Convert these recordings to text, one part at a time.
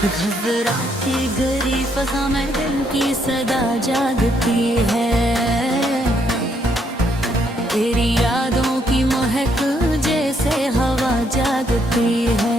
घबराती गरी फसा में दिल की सदा जागती है। तेरी यादों की महक जैसे हवा जागती है।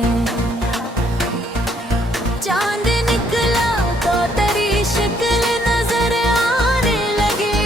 चांद निकला तो तेरी शक्ल नजर आने लगे।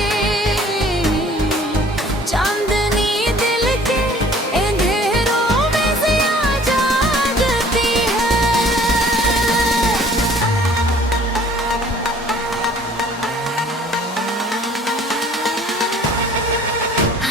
चांदनी दिल के अंधेरों में ज़िया जागती है।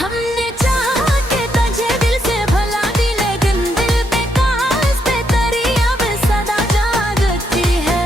हमने चाहा कि तुझे दिल से भला दी, लेकिन दिल पे काश पे तेरी अब सदा जागती है।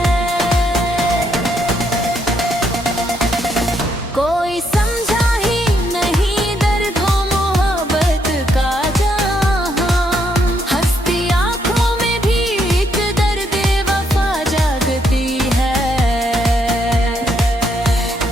कोई समझा ही नहीं दर्द हो मोहब्बत का जहां। हंसती आंखों में भी एक दर्द वफा जागती है।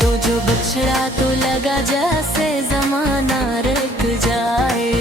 तो जो बछड़ा तो लगा जैसे जमाना रुक जाए।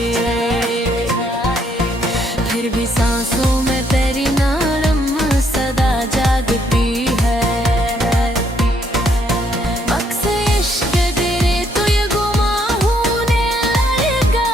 फिर भी सांसों में तेरी नरम सदा जागती है। बक्स इश्क तेरे तो ये गुमा होने लगा।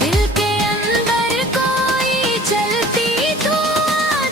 दिल के अंदर कोई चलती तो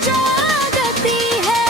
जागती है।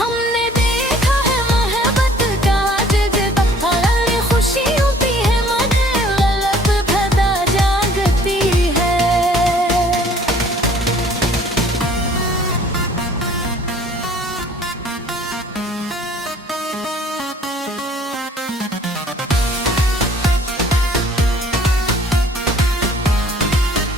हमने देखा है मोहब्बत का जज्बा, हर खुशी होती है मगर गलत भदा जागती है।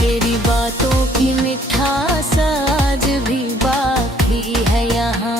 तेरी बातों की मिठास आज भी बाकी है यहाँ।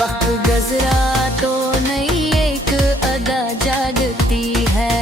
वक्त गुजरा तो नई एक अदा जागती है।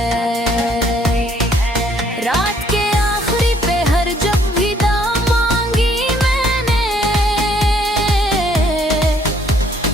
रात के आखिरी पहर जब भी दाम मांगी मैंने,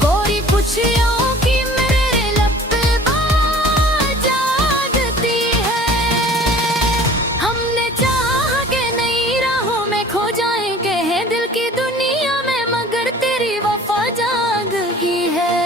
कोई पूछियों की मेरे लब पे बात जागती है। हमने चाहा कि नई राहों में खो जाएं कहे दिल की दुनिया में, मगर तेरी वफा जाग गई है।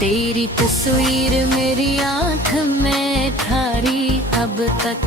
तेरी तस्वीर मेरी आंख में थारी अब तक।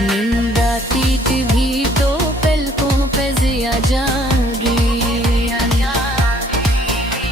नींद आती थी भी तो पलकों पे ज़िया जागी।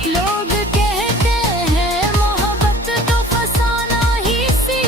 लोग कहते हैं मोहब्बत तो फसाना ही सी।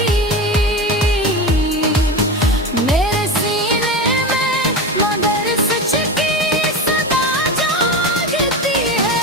मेरे सीने में मगर सच की सदा जागती है।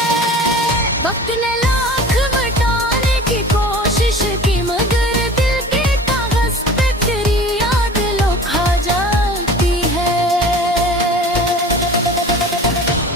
वक्त ने लाख मिटाने की कोशिश की, मगर दिल के कागज पे तेरी याद लोखा जाती है।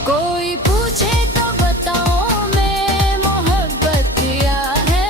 कोई पूछे तो बताओ मैं मोहब्बत क्या है।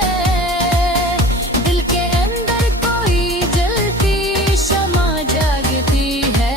दिल के अंदर कोई जलती शमा जागती है।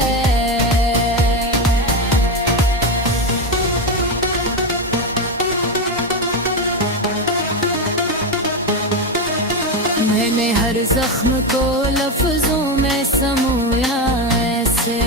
मैंने हर जख्म को लफ्जों में समोया ऐसे।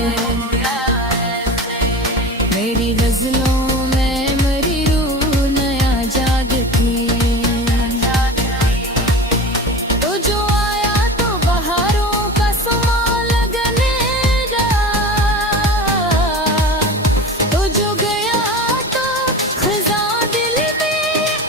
मेरी गजलों में मेरी रूह नया जागती। तो जो आया तो बहारों का समा लगने लगा। तो जो गया तो खज़ां दिल में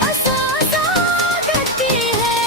असासा करती है।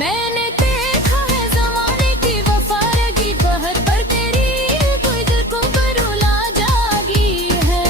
मैंने देखा है ज़माने की वफा रगी बहर पर, तेरी कोई दिल को बरुला जागी है।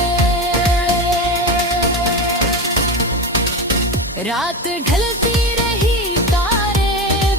रात ढलती रही तारे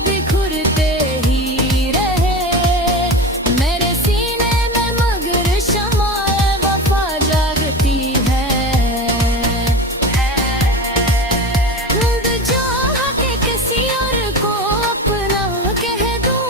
बिखरते ही रहे। मेरे सीने में मगर शमा वफा जागती है। खुद चाहा कि किसी और को अपना कह दूं।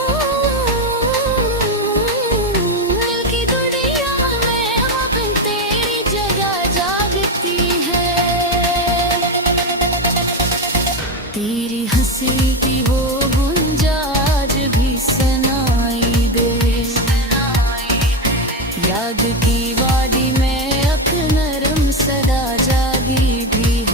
दिल की दुनिया में अब तेरी जगह जागती है।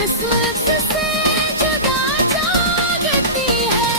किस्मत से जुदा जागती है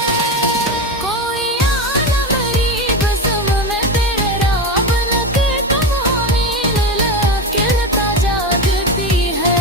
कोई आलम रीब ज़म में तेरे राब लगे तुम हमील लकिलता जागती है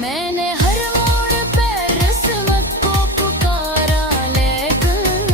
मैंने हर मोड़ पे रस्मत को पुकारा लेकिन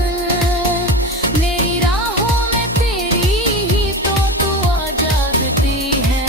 मेरी राहों में तेरी ही तो दुआ जागती है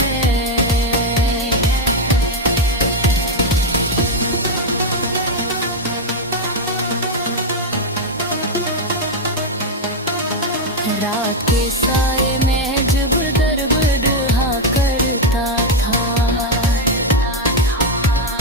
रात के साए में जब दर्द रहा करता था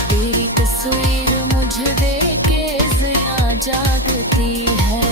तेरी तस्वीर मुझे देख के ज़िया जागती है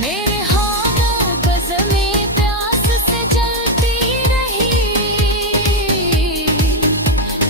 मेरे हाथ बज़मे प्यास से जलती रही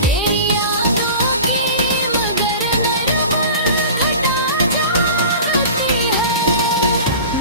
तेरी यादों की मगर नरम घटा जागती है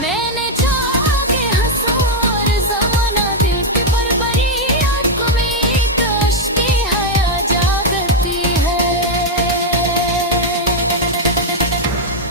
मैंने चाहा कि हंसूं और ज़माना दिल पे पर बरी आँखों में एक अश्क हया जागती है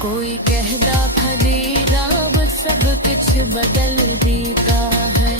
कोई कहदा फदीदा वो सब कुछ बदल देता है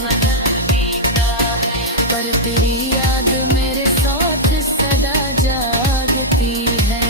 पर तेरी याद मेरे साथ सदा जागती है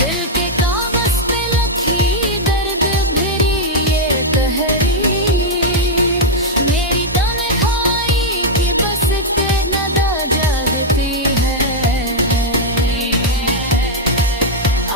दिल के कागज पे लखी दर्द भरी ये तहरीर मेरी तन्हाई की बस पे नदा जागती है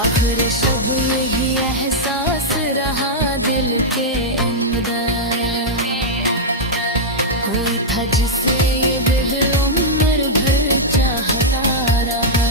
आखिर शब यही एहसास रहा दिल के अंदर कोई था जिसे ये दिल उम्र भर चाहता रहा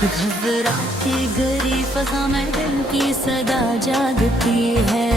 घबराती गरी फजा में दिल की सदा जागती है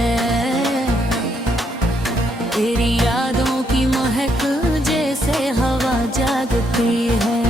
तेरी यादों की महक जैसे हवा जागती है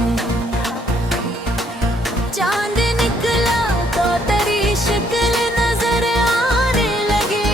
चांद निकला तो तेरी शक्ल नजर आने लगी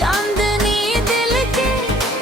चांदनी दिल के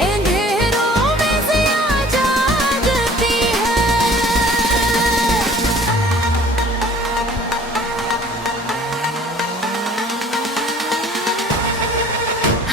अंधेरों में ज़िया जागती है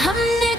हमने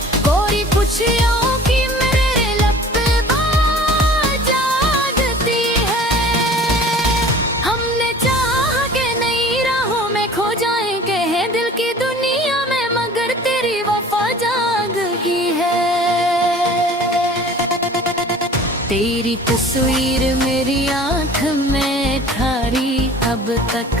तेरी तस्वीर मेरी आँख में ठारी अब तक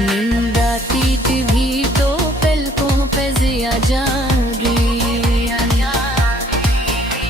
नींद आती थी भी तो पलकों पे जिया जागी।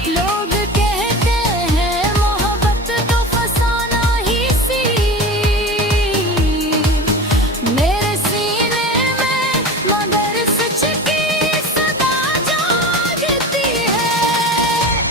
लोग कहते हैं मोहब्बत तो फसाना ही सी, मेरे सीने में मगर सच की सदा जागती है।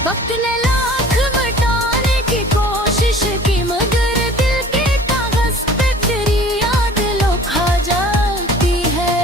वक्त ने लाख मिटाने की कोशिश की मगर दिल के कागज पे तेरी याद लुका जाती है।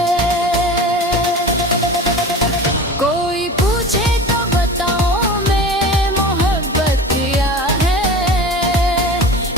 कोई पूछे तो बताओ मैं मोहब्बत क्या है,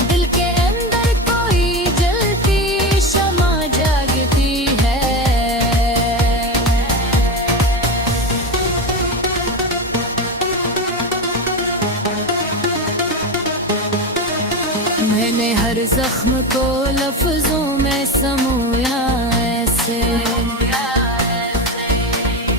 दिल के अंदर कोई जलती शमा जागती है। मैंने हर जख्म को लफ्जों में समोया ऐसे,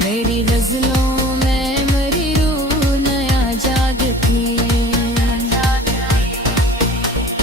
मेरी गजलों में मेरी रूह नया जागती।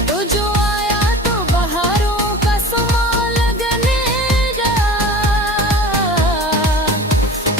तो जो आया तो बहारों का समा लगने लगा,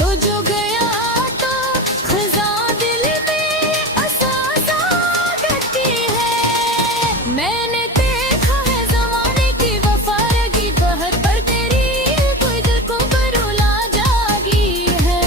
तो जो गया तो खज़ा दिल में असासा करती है। मैंने देखा है ज़माने की वफारगी कहर पर तेरी कोई दिल को बरुला जागी है।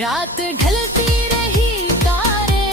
रात ढलती रही तारे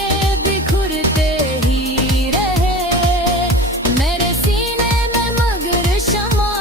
बिखरते ही रहे, मेरे सीने में मगर शमा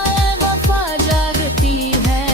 वफा जागती है।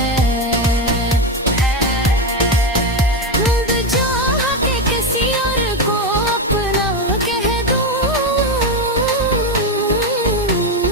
खुद चाह के किसी और को अपना कह दूं,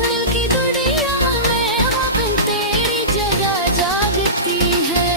दिल की दुनिया में अब तेरी जगह जागती है।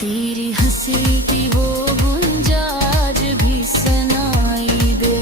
तेरी हंसी की वो गुंजा आज भी सुनाई दे,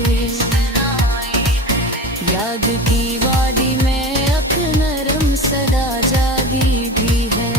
याद की वादी में अख नरम सदा जागी भी है।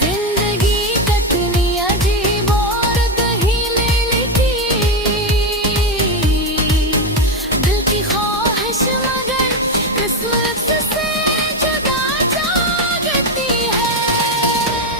जिंदगी कतनी अजीब और दहीलेली थी, दिल की ख्वाहिश मगर किस्मत से जुदा जागती है।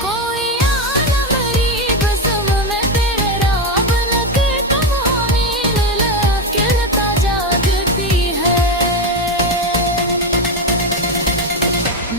कोई आना मेरी बज़म में तेरे राब लगे तुम हमील लखलता जागती है।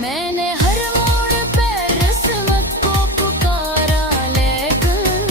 मैंने हर मोड़ पे रस्मत को पुकारा लेकिन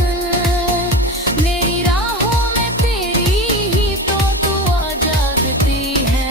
मेरी राहों में तेरी ही तो दुआ जागती है।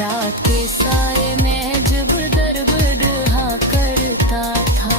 रात के साए में जब दर्द रहा करता था,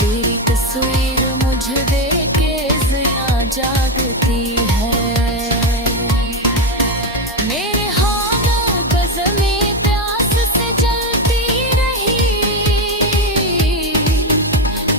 तेरी तस्वीर मुझे देख के जिया जागती है। मेरे हाथों कज़मी प्यास से जलती रही,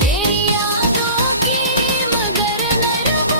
तेरी यादों की मगर नरम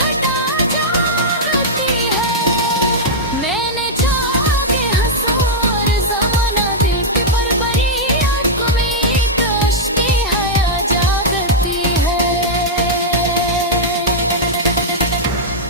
घटा जागती है। मैंने चाहा कि हंसूं और ज़माना दिल पे पर बरी आँखों में एक अश्क-ए हया जागती है।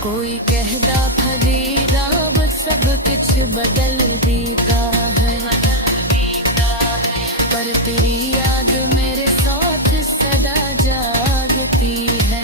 कोई कहता फरीदा बस सब कुछ बदल देता है, पर तेरी याद मेरे साथ सदा जागती है।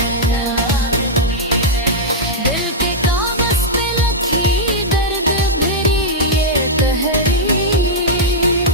दिल के कागज पे लखी दर्द भरी ये तहरीर,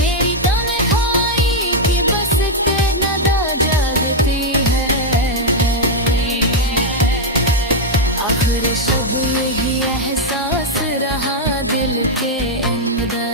मेरी तन्हाई की बस के नदा जागती है। आखिर शब यही एहसास रहा दिल के अंदर,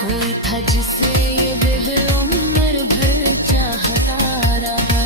कोई था जिसे ये दिल उम्र भर चाहता रहा।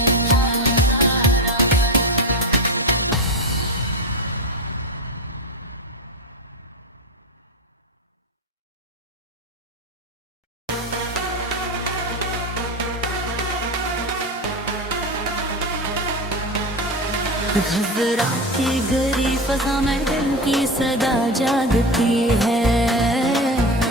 घबराती गरी फजा में दिल की सदा जागती है,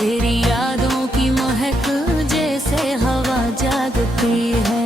तेरी यादों की महक जैसे हवा जागती है।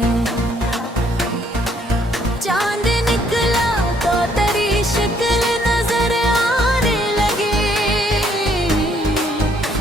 चांद निकला तो तेरी शक्ल नजर आने लगे,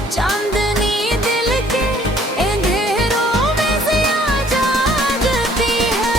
चांदनी दिल के अंधेरों में ज़िया जागती है।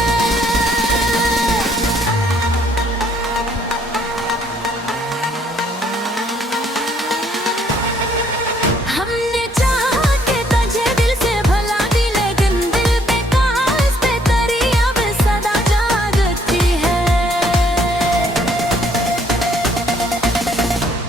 हमने चाहा कि तुझे दिल से भला दी, लेकिन दिल पे कागज़ पे तेरी अब सदा जागती है।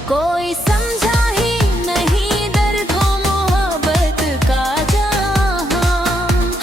कोई समझा ही नहीं दर्द व मोहब्बत का जहां,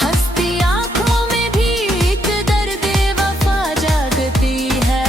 हंसती आँखों में भी एक दर्द वफा जागती है।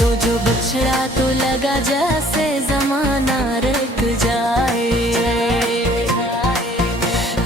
तो जो बिछड़ा तो लगा जैसे ज़माना रुक जाए,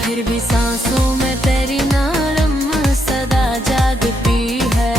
फिर भी सांसों में तेरी नरम सदा जागती है।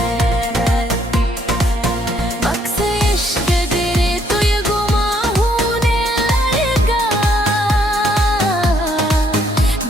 बक्स इश्क तेरे तो ये गुमा होने लगा,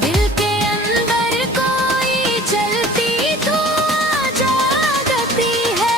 दिल के अंदर कोई चलती तो जागती है।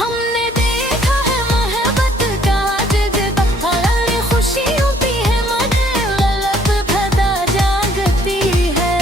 हमने देखा है मोहब्बत का जज्बा, हर खुशी होती है मगर गलत फदा जागती है।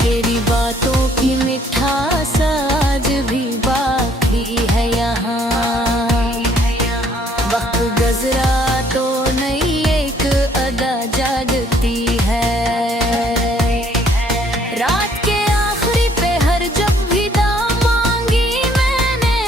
तेरी बातों की मिठास आज भी बाकी है यहाँ, वक्त गुज़रा तो नई एक अदा जागती है। रात के आखिरी पहर जब भी दाम मांगी मैंने,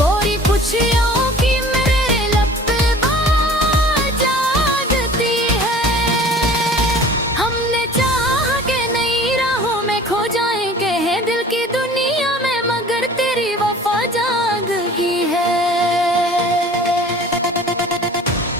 कोरी खुशियों की मेरे लब पे बात जागती है। हमने चाहा कि नई राहों में खो जाएं, कहे दिल की दुनिया में, मगर तेरी वफा जागती है।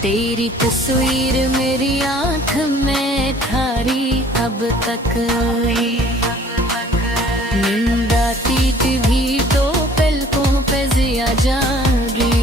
तेरी तस्वीर मेरी आँख में थारी अब तक, नींद आती थी भी तो पलकों पे ज़िया जागी।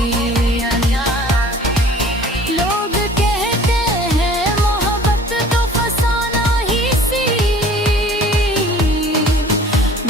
लोग कहते हैं मोहब्बत तो फसाना ही सी,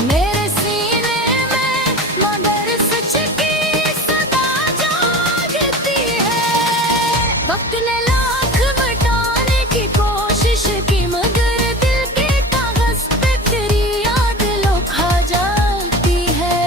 मेरे सीने में मगर सच की सदा जागती है। वक्त ने लाख मिटाने की कोशिश की, मगर दिल के कागज़ पे तेरी याद लोखा जाती है।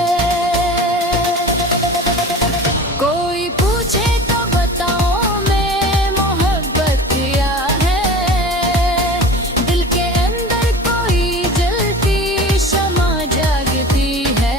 कोई पूछे तो बताओ मैं मोहब्बत क्या है, दिल के अंदर कोई जलती शमा जागती है।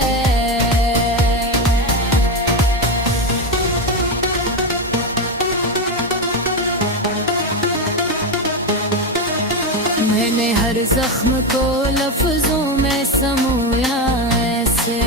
मैंने हर जख्म को लफ्जों में समोया ऐसे,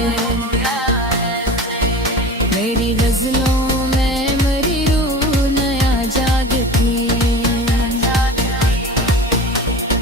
मेरी गजलों में मेरी रूह नया जागती।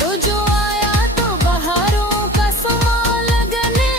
तो जो आया तो बहारों का समा लगने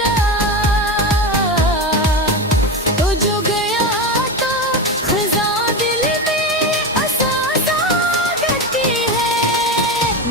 लगा, तो जो गया तो खज़ा दिल में असासा करती है।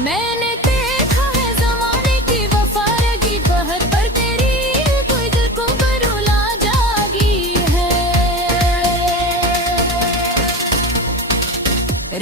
मैंने देखा है ज़माने की वफारगी कहर पर, तेरी कोई दिल को बरुला जागी है।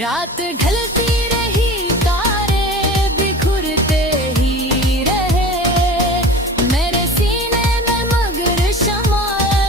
रात ढलती रही, तारे बिखरते ही रहे, मेरे सीने में मगर शमा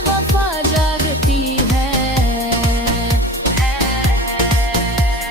वफा जागती है।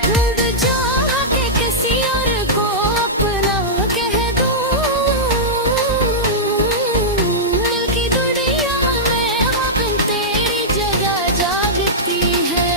खुद चाहा कि किसी और को अपना कह दूं, दिल की दुनिया में अब तेरी जगह जागती है।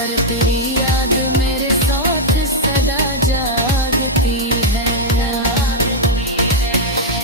पर तेरी याद मेरे साथ सदा जागती है।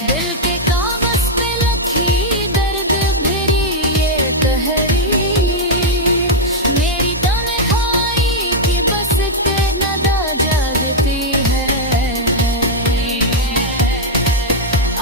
दिल के कागज पे लिखी दर्द भरी ये तहरीर, मेरी तन्हाई की बस के नदा जागती है।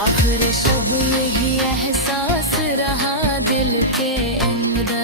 आखिर शब यही एहसास रहा दिल के अंदर,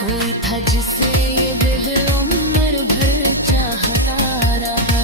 कोई था जिसे ये दिल उम्र भर चाहता रहा।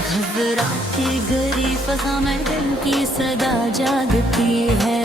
घबराती गरी फजा में दिल की सदा जागती है।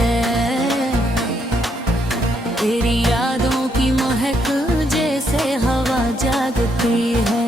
तेरी यादों की महक जैसे हवा जागती है।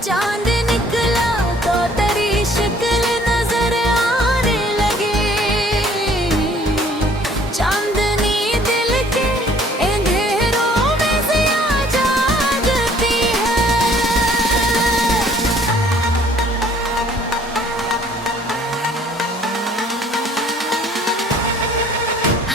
चांद निकला तो तेरी शक्ल नजर आने लगी, चांदनी दिल के अंधेरों में ज़िया जागती है।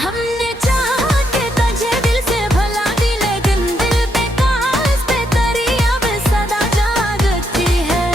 हमने चाहा कि तुझे दिल से भला दी, लेकिन दिल पे कागज़ पे तेरी अब सदा जागती है।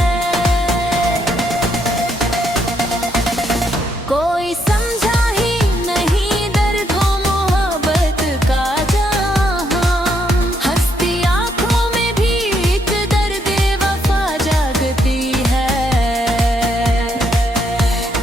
कोई समझा ही नहीं दर्द हो मोहब्बत का जहाँ, हंसती आँखों में भी एक दर्द वफा जागती है।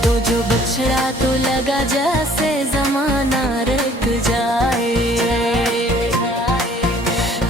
तो जो बछड़ा तो लगा जैसे जमाना रुक जाए,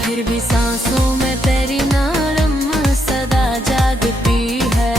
फिर भी सांसों में तेरी नरम सदा जागती है।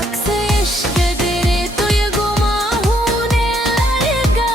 अक्स इश्क तेरे तो ये गुमा होने लगा,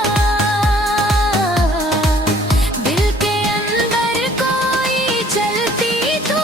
दिल के अंदर कोई चलती तो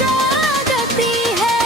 जागती है।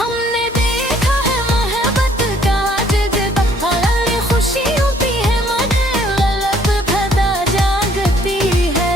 हमने देखा है मोहब्बत का जज्बा, हर खुशी होती है मगर गलत भदा जागती है।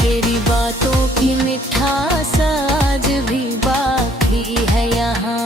तेरी बातों की मिठास आज भी बाकी है यहाँ।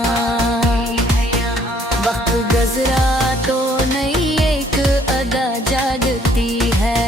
वक्त गुजरा तो नई एक अदा जागती है।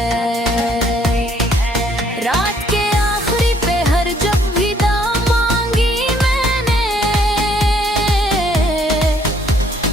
रात के आखिरी पहर जब भी दाम मांगी मैंने,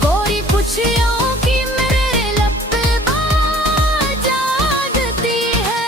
कोरी पुछियों की मेरे लब पे बात जागती है।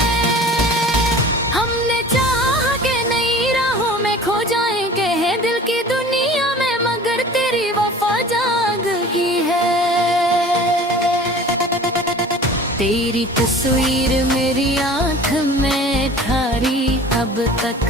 हमने चाहा कि नई राहों में खो जाएंगे हैं दिल की दुनिया में, मगर तेरी वफा जाग गई है। तेरी तस्वीर मेरी आँख में ठारी अब तक,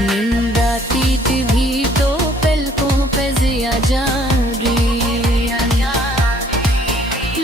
नींद आती थी भी तो पलकों पे ज़िया जागी।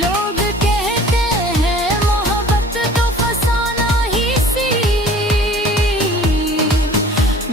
लोग कहते हैं मोहब्बत तो फसाना ही सी,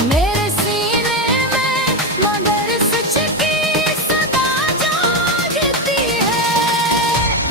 मेरे सीने में मगर सच की सदा जागती है।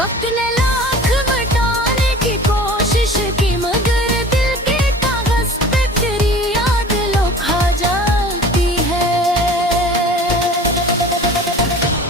वक्त ने लाख मिटाने की कोशिश की, मगर दिल के कागज पे तेरी याद लोखा जाती है।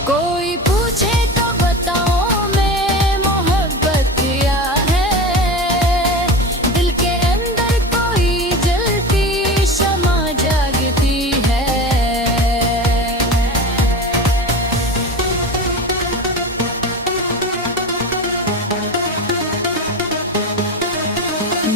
कोई पूछे तो बताओ मैं मोहब्बत क्या है, दिल के अंदर कोई जलती शमा जागती है।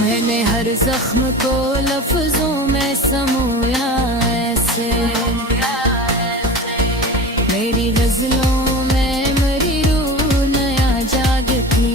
मैंने हर जख्म को लफ्जों में समोया ऐसे, मेरी गजलों में मेरी रूह नया जागती।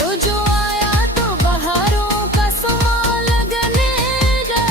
तो जो आया तो बहारों का समा लगने लगा,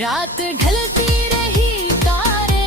रात ढलती रही तारे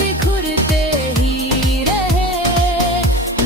बिखरते ही रहे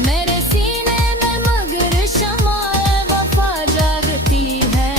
मेरे सीने में मगर शमाए वफा जागती है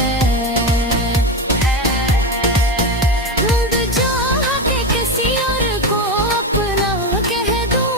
खुद चाह के किसी और को अपना कह दूं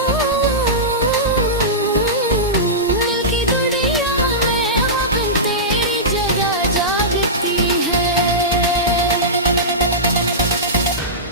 दिल की दुनिया में अब तेरी जगह जागती है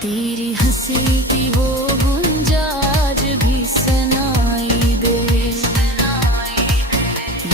तेरी हंसी की वो गुंजाज भी सुनाई दे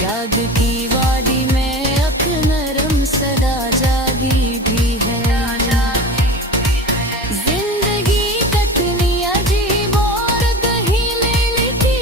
याद की वादी में अख नरम सदा जागी भी है जिंदगी कतनी अजीब और दहीले लिखी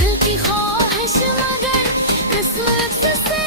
दिल की ख्वाहिश मगर किस्मत से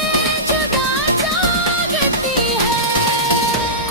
जुदा जागती है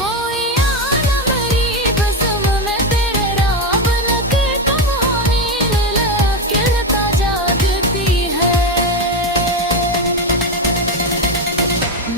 कोई आना मेरी बज़म में तेरे राब लगे कहानी ललकता जागती है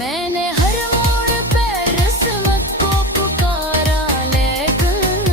मैंने हर मोड़ पे रस्मत को पुकारा लेकिन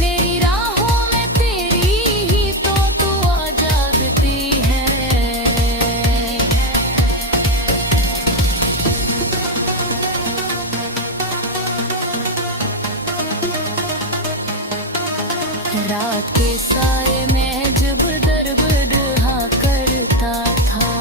मेरी राहों में तेरी ही तो दुआ जागती है रात के साए में जब दर्द रहा करता था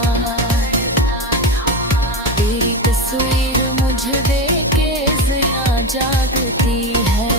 तेरी तस्वीर मुझे देख के ज़िया जागती है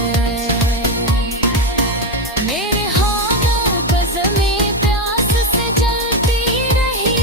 मेरे हाथों बज़मे प्यास से जलती रही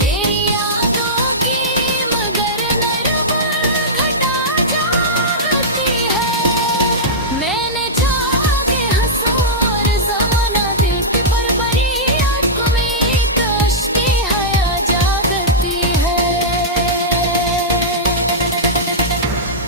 तेरी यादों की मगर नरम घटा जागती है मैंने चाहा कि हंसूं और ज़माना दिल पे पर बरी आंखों में एक अश्के हया जागती है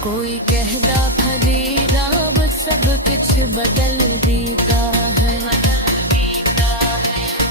कोई कहदा फरीदा बस सब कुछ बदल दीता है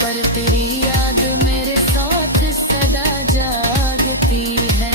पर तेरी याद मेरे साथ सदा जागती है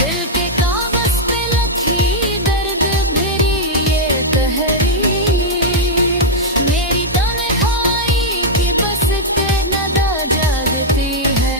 दिल के कागज पे लखी दर्द भरी ये तहरीर मेरी तन्हाई की बस के नदा जागती है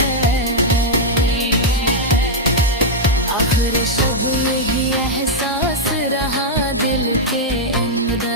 आखिर शब यही एहसास रहा दिल के अंदर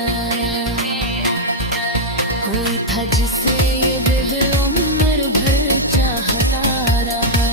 हुई था जिसे ये दिल उम्र भर चाहता रहा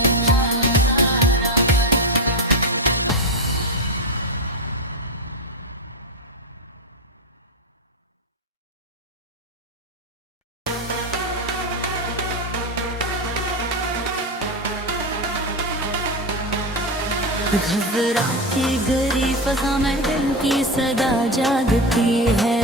घबरा के गरी फजा में दिल की सदा जागती है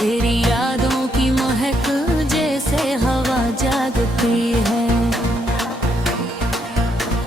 तेरी यादों की महक जैसे हवा जागती है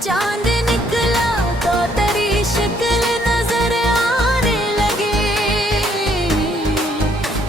चांद निकला तो तेरी शक्ल नजर आने लगे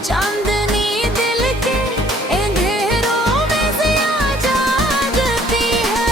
चांदनी दिल के अंधेरों में ज़िया जागती है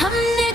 हमने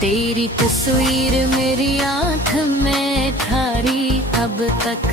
तेरी तस्वीर मेरी आँख में थारी अब तक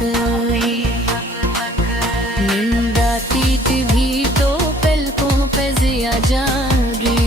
नींद आती थी भी तो पलकों पे जिया जागी।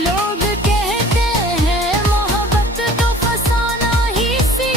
लोग कहते हैं मोहब्बत तो फसाना ही सी,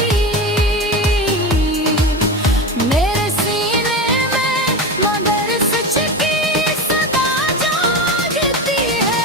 मेरे सीने में मगर सच की सदा जागती है।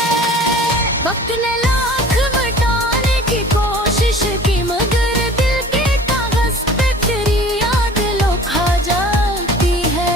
वक्त ने लाख मिटाने की कोशिश की मगर दिल के कागज पे तेरी याद लोखा जाती है।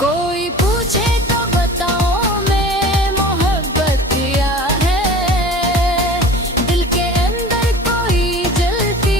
कोई पूछे तो बताओ मैं मोहब्बत क्या है, दिल के अंदर कोई जलती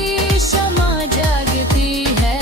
शमा जागती है।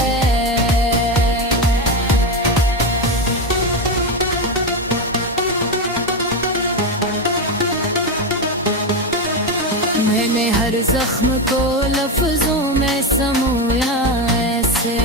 मैंने हर जख्म को लफ्जों में समोया ऐसे,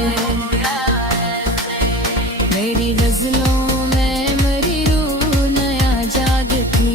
मेरी गजलों में मेरी रूह नया जागती।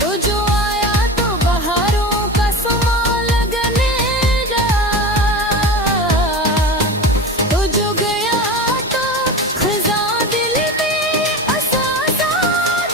तो जो आया तो बहारों का समा लगने लगा, तो जो गया तो खज़ां दिल में असासा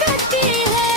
करती है।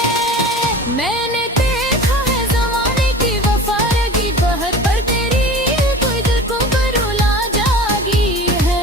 मैंने देखा है ज़माने की वफारगी बहर पर तेरी कोई दिल को बरुला जागी है।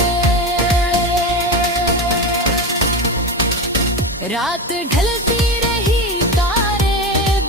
रात ढलती रही तारे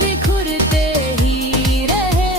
बिखरते ही रहे,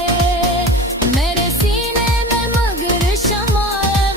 मेरे सीने में मगर शमा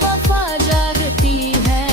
वफा जागती है।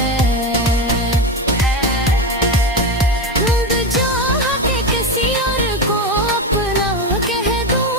खुद चाह के किसी और को अपना कह दूं,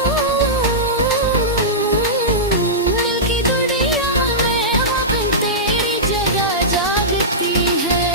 दिल की दुनिया में अब तेरी जगह जागती है।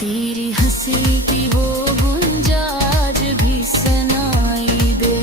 तेरी हंसी की वो गुंजा आज भी सुनाई दे,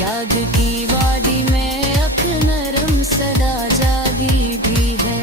याद की वादी में अक नरम सदा जागी भी है।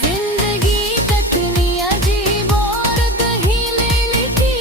जिंदगी कितनी अजीब और दहीलेली थी,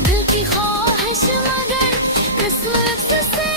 दिल की ख्वाहिश मगर किस्मत से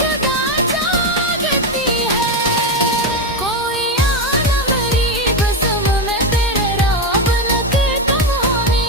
जुदा जागती है। कोई आना मेरी बज़म में तेरे राब लगे कहानी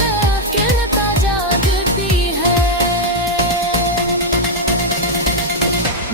ललकता जागती है।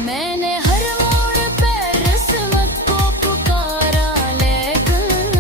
मैंने हर मोड़ पे रस्मत को पुकारा लेकिन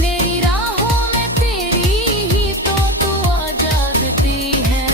मेरी राहों में तेरी ही तो दुआ जागती है।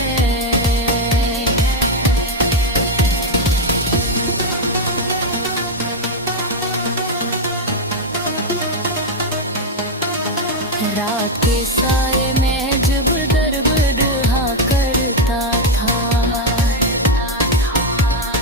रात के साए में जब दर्द रहा करता था,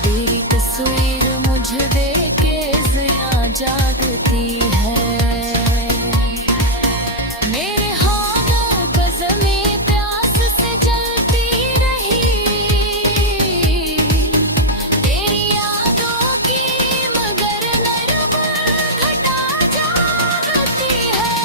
तेरी तस्वीर मुझे देख के जिया जागती है। मेरे हाथों बज़मे प्यास से जलती रही, तेरी यादों की मगर नरम घटा जागती है।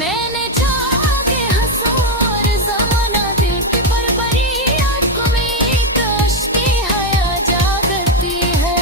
मैंने चाहा कि हंसूं और ज़माना दिल की परबरी आँखों में एक अश्क-ए हया जागती है।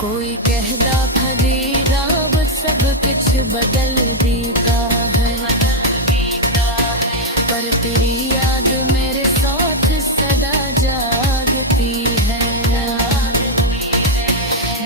कोई कहदा फरीदा बस सब कुछ बदल दीता है, पर तेरी याद मेरे साथ सदा जागती है।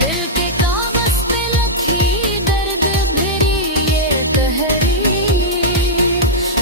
दिल के कागज पे लखी दर्द भरी ये तहरीर,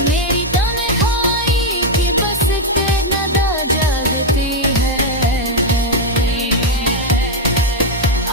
मेरी तन्हाई की बस के नदा जागती है।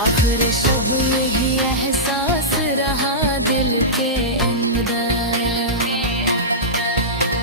आखिर शब यही एहसास रहा दिल के अंदर,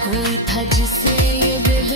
कोई था जिसे ये दिल